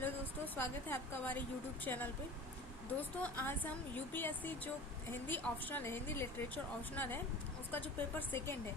Hello दोस्तों, स्वागत है आपका हमारे यूट्यूब चैनल पे। दोस्तों, आज हम यूपीएससी जो हिंदी ऑप्शनल है, हिंदी लिटरेचर ऑप्शनल है, उसका जो पेपर सेकंड है,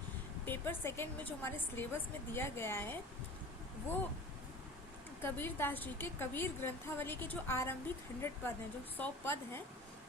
पेपर सेकंड में जो हमारे सिलेबस में दिया गया है वो कबीर दास जी के कबीर ग्रंथावली के जो आरंभिक 100 पद हैं, जो 100 पद हैं,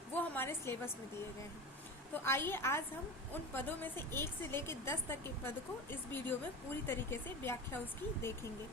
वो हमारे सिलेबस में दिए गए हैं। तो आइए आज हम उन पदों में से 1 से लेकर 10 तक के पद को इस वीडियो में पूरी तरीके से व्याख्या उसकी देखेंगे।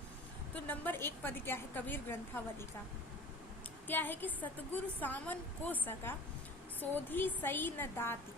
तो नंबर 1 पद क्या है कबीर ग्रंथावली का? क्या है कि सतगुरु सावन को सका, सोधी सई न दाती,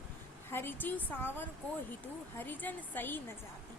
हरिजीव सावन को हितु, हरिजन सई न जाती।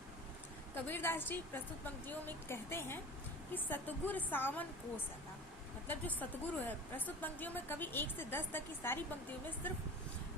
कबीरदास जी प्रस्तुत पंक्तियों में कहते हैं कि सतगुरु सावन को सका, मतलब जो सतगुरु है, प्रस्तुत पंक्तियों में कभी 1 से 10 तक की सारी पंक्तियों में सिर्फ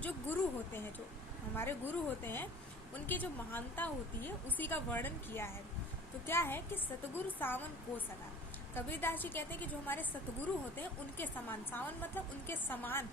जो गुरु होते हैं, जो हमारे गुरु होते हैं, उनकी जो महानता होती है उसी का वर्णन किया है। तो क्या है कि सतगुरु सावन को सगा। कबीरदास जी कहते हैं कि जो हमारे सतगुरु होते हैं उनके समान, सावन मतलब उनके समान,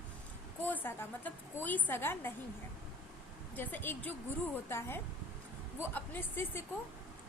को सगा मतलब कोई सगा नहीं है। जैसे एक जो गुरु होता है वो अपने शिष्य को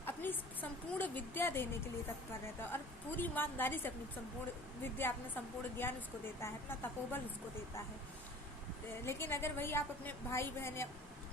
अपनी संपूर्ण विद्या देने के लिए तत्पर रहता है और पूरी ईमानदारी से अपनी संपूर्ण विद्या, अपना संपूर्ण ज्ञान उसको देता है, अपना तपोबल उसको देता है। लेकिन अगर वही आप अपने भाई बहन या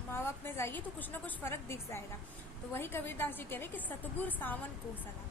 माँ बाप में जाइए तो कुछ ना कुछ फर्क दिख जाएगा। तो वही कबीरदास जी कह रहे हैं कि सतगुरु सावन को सगा।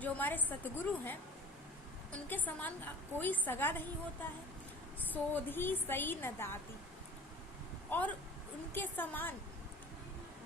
जो हमारे सतगुरु हैं उनके समान कोई सगा नहीं होता है। सोधी सई न दाती, और उनके समान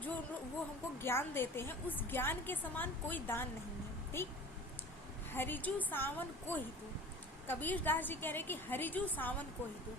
जो वो हमको ज्ञान देते हैं उस ज्ञान के समान कोई दान नहीं है। ठीक। हरिजू सावन को हितु, कबीरदास जी कह रहे हैं कि हरिजू सावन को हितु,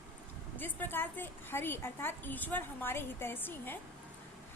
जिस प्रकार से हरि अर्थात ईश्वर हमारे हितैषी हैं,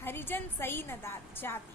हरिजन सई न जाति,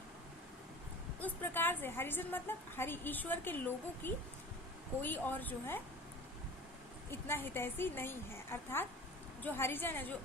उस प्रकार से हरिजन मतलब हरि ईश्वर के लोगों की कोई और जो है इतना हितैषी नहीं है। अर्थात जो हरिजन है, जो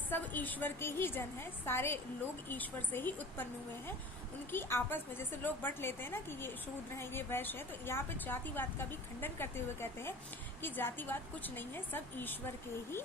सब ईश्वर के ही जन है, सारे लोग ईश्वर से ही उत्पन्न हुए हैं, उनकी आपस में जैसे लोग बट लेते हैं ना कि ये शूद्र है, ये वैश्य है, तो यहाँ पे जातिवाद का भी खंडन करते हुए कहते हैं कि जातिवाद कुछ नहीं है, सब ईश्वर के ही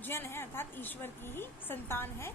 जन है, अर्थात ईश्वर की ही संतान है।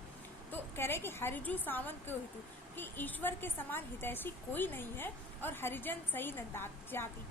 तो कह रहे कि हरिजू सावन क्यों हेतु, कि ईश्वर के समान हितैषी कोई नहीं है, और हरिजन सही न जाति,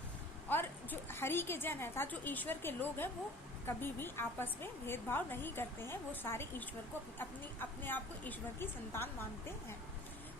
और जो हरि के जन है अर्थात जो ईश्वर के लोग हैं वो कभी भी आपस में भेदभाव नहीं करते हैं, वो सारे ईश्वर को अपने आप को ईश्वर की संतान मानते हैं।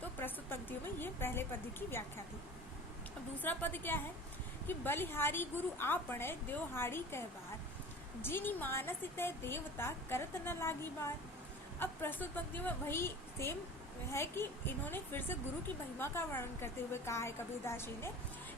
तो प्रस्तुत पंक्तियों में ये पहले पद की व्याख्या थी। और दूसरा पद क्या है कि बलिहारी गुरु आपणे, देवहाड़ी कह बार, जिनी मानस तय देवता, करत न लागी बार। अब प्रस्तुत पंक्तियों में वही सेम है कि इन्होंने फिर से गुरु की महिमा का वर्णन करते हुए कहा है कबीरदास जी ने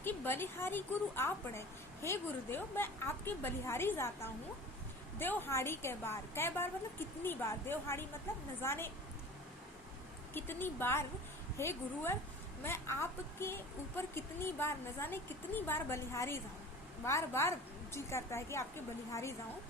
कि बलिहारी गुरु आपणे, हे गुरुदेव मैं आपके बलिहारी जाता हूँ, देवहाड़ी कह बार मतलब कितनी बार, देवहाड़ी मतलब न जाने कितनी बार, हे गुरुवर मैं आपके ऊपर कितनी बार, न जाने कितनी बार बलिहारी जाऊं। बार बार जी करता है कि आपके बलिहारी जाऊं।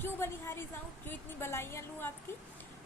क्यों बलिहारी जाऊं, क्यों इतनी बलाइयां लूं आपकी?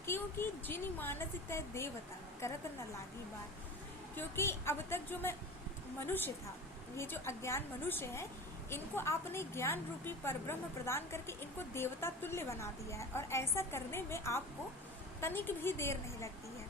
क्योंकि जिनी मानस तय देवता, करत न लागी बार। क्योंकि अब तक जो मैं मनुष्य था, ये जो अज्ञान मनुष्य है, इनको आपने ज्ञान रूपी परब्रह्म प्रदान करके इनको देवता तुल्य बना दिया है, और ऐसा करने में आपको तनिक भी देर नहीं लगती है।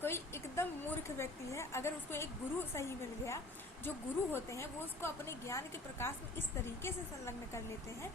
कोई एकदम मूर्ख व्यक्ति है, अगर उसको एक गुरु सही मिल गया, जो गुरु होते हैं वो उसको अपने ज्ञान के प्रकाश में इस तरीके से संलग्न कर लेते हैं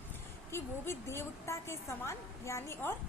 कि वो भी देवता के समान ज्ञानी और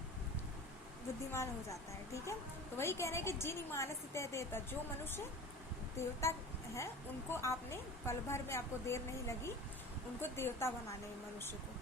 बुद्धिमान हो जाता है। ठीक है। तो वही कह रहे हैं कि जिन मानस तय देवता, जो मनुष्य देवता है उनको आपने पल भर में, आपको देर नहीं लगी उनको देवता बनाने में मनुष्य को।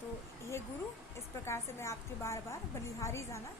तो ये गुरु, इस प्रकार से मैं आपके बार बार बलिहारी जाना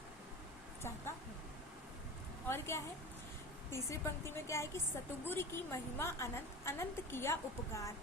चाहता हूँ। और क्या है तीसरी पंक्ति में, क्या है कि सतगुरु की महिमा अनंत, अनंत किया उपकार,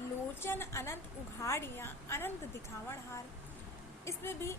लोचन अनंत उघाड़ियां, अनंत दिखावण हार। इसमें भी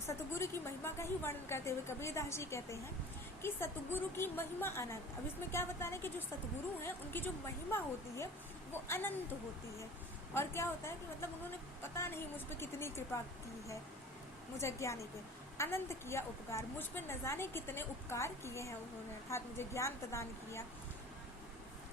सतगुरु की महिमा का ही वर्णन करते हुए कबीरदास जी कहते हैं कि सतगुरु की महिमा अनंत। अब इसमें क्या बता रहे हैं कि जो सतगुरु हैं उनकी जो महिमा होती है वो अनंत होती है। और क्या होता है कि मतलब उन्होंने पता नहीं मुझ पर कितनी कृपा की है, मुझे ज्ञानी पे अनंत किया उपकार, मुझ पर न जाने कितने उपकार किए हैं उन्होंने, अर्थात मुझे ज्ञान प्रदान किया,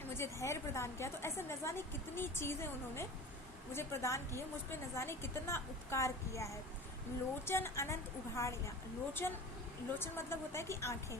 मुझे धैर्य प्रदान किया। तो ऐसे न जाने कितनी चीजें उन्होंने मुझे प्रदान की है, मुझ पर न जाने कितना उपकार किया है। लोचन अनंत उघाड़ियां, लोचन मतलब होता है कि आंखें,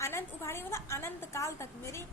अनंत उघाड़ी मतलब अनंत काल तक मेरे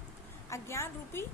अज्ञान रूपी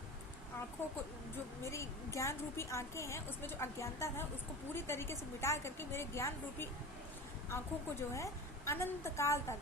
आँखों को, जो मेरी ज्ञान रूपी आँखें हैं उसमें जो अज्ञानता है उसको पूरी तरीके से मिटा करके मेरे ज्ञान रूपी आँखों को जो है अनंत काल तक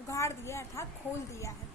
उघाड़ दिया, अर्थात खोल दिया है,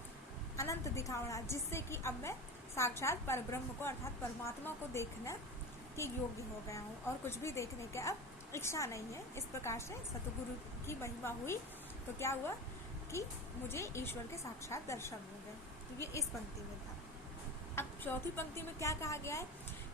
अनंत दिखावना, जिससे कि अब मैं साक्षात परब्रह्म को अर्थात परमात्मा को देखने के योग्य हो गया हूँ और कुछ भी देखने की अब इच्छा नहीं है। इस प्रकार से सतगुरु की महिमा हुई तो क्या हुआ कि मुझे ईश्वर के साक्षात दर्शन हो गए। तो ये इस पंक्ति में था। अब चौथी पंक्ति में क्या कहा गया है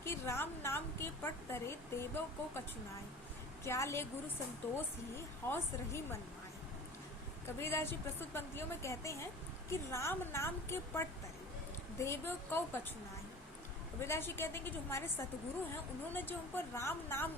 कि राम नाम के पट तरे देवों को कछुनाए, क्या ले गुरु संतोष ही हौस रही मन माए। कबीरदास जी प्रस्तुत पंक्तियों में कहते हैं कि राम नाम के पट तरे देवों को कछुनाए। कबीरदास जी कहते हैं कि जो हमारे सतगुरु हैं उन्होंने जो हमको राम नाम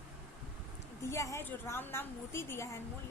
दिया है, जो राम नाम मोती दिया है, अनमोल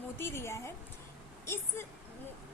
मोती दिया है,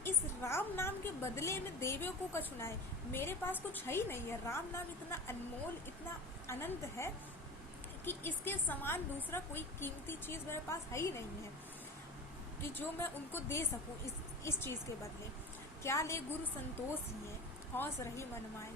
इस राम नाम के बदले में देवियों को कछुनाए। मेरे पास कुछ है ही नहीं है, राम नाम इतना अनमोल, इतना अनंत है कि इसके समान दूसरा कोई कीमती चीज मेरे पास है ही नहीं है कि जो मैं उनको दे सकूं इस चीज के बदले। क्या ले गुरु संतोष ही है हौस रही मन माए।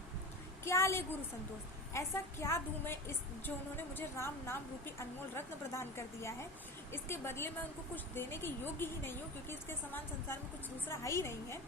क्या ले गुरु संतोष, ऐसा क्या दूं मैं इस जो उन्होंने मुझे राम नाम रूपी अनमोल रत्न प्रदान कर दिया है, इसके बदले में उनको कुछ देने के योग्य ही नहीं हूँ, क्योंकि इसके समान संसार में कुछ दूसरा है ही नहीं है।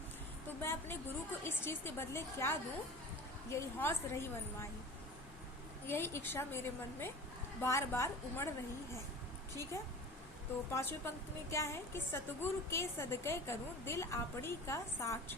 तो मैं अपने गुरु को इस चीज के बदले क्या दूं, यही हौस रही मन माई, यही इच्छा मेरे मन में बार बार उमड़ रही है। ठीक है, तो पांचवी पंक्ति में क्या है कि सतगुरु के सदके करूं दिल आपड़ी का साक्ष,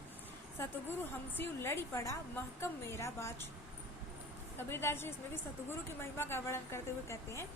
सतगुरु हमसे लड़ी पड़ा महकम मेरा बाच। कबीरदास जी इसमें भी सतगुरु की महिमा का वर्णन करते हुए कहते हैं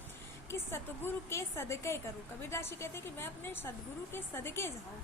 कि सतगुरु के सदके करूं। कबीरदास जी कहते हैं कि मैं अपने सदगुरु के सदके जाऊं,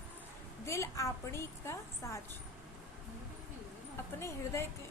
दिल आपड़ी का साच, अपने हृदय के